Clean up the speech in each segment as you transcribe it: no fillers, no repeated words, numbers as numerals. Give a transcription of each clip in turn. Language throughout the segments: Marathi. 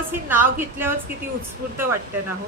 बॉस हे नाव घेतल्यावरच किती उत्स्फूर्त वाटतं ना हो.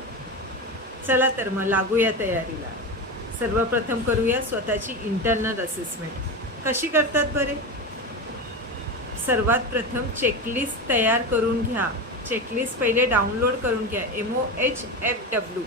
चला तर मग लागूया तयारीला. सर्वप्रथम करूया स्वतःची इंटरनल असेसमेंट. कशी करतात बरे? सर्वात प्रथम चेकलिस्ट तयार करून घ्या. चेकलिस्ट पहिले डाउनलोड करून घ्या. MOHFW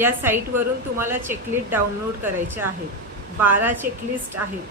या साईटवरून तुम्हाला चेकलिस्ट डाउनलोड करायच्या आहेत. 12 चेकलिस्ट आहेत.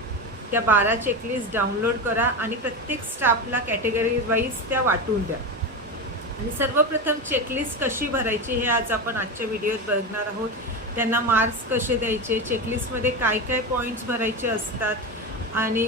त्या 12 चेकलिस्ट डाउनलोड करा आणि प्रत्येक स्टाफला कॅटेगरी वाईज त्या वाटून द्या. आणि सर्वप्रथम चेकलिस्ट कशी भरायची हे आज आपण आजच्या व्हिडिओत बघणार आहोत. त्यांना मार्क्स कसे द्यायचे, चेकलिस्टमध्ये काय काय पॉईंट्स भरायचे असतात आणि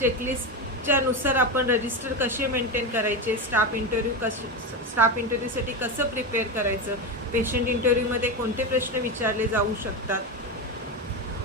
चेकलिस्टच्या नुसार आपण रजिस्टर कसे मेंटेन करायचे, स्टाफ इंटरव्ह्यूसाठी कसं प्रिपेअर करायचं, पेशंट इंटरव्ह्यूमध्ये कोणते प्रश्न विचारले जाऊ शकतात,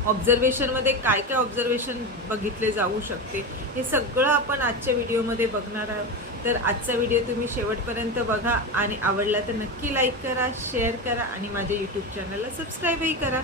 ऑब्झर्वेशनमध्ये काय काय ऑब्झर्वेशन बघितले जाऊ शकते, हे सगळं आपण आजच्या व्हिडिओमध्ये बघणार आहोत. तर आजचा व्हिडिओ तुम्ही शेवटपर्यंत बघा आणि आवडला तर नक्की लाईक करा, शेअर करा आणि माझ्या यूट्यूब चॅनलला सबस्क्राईबही करा.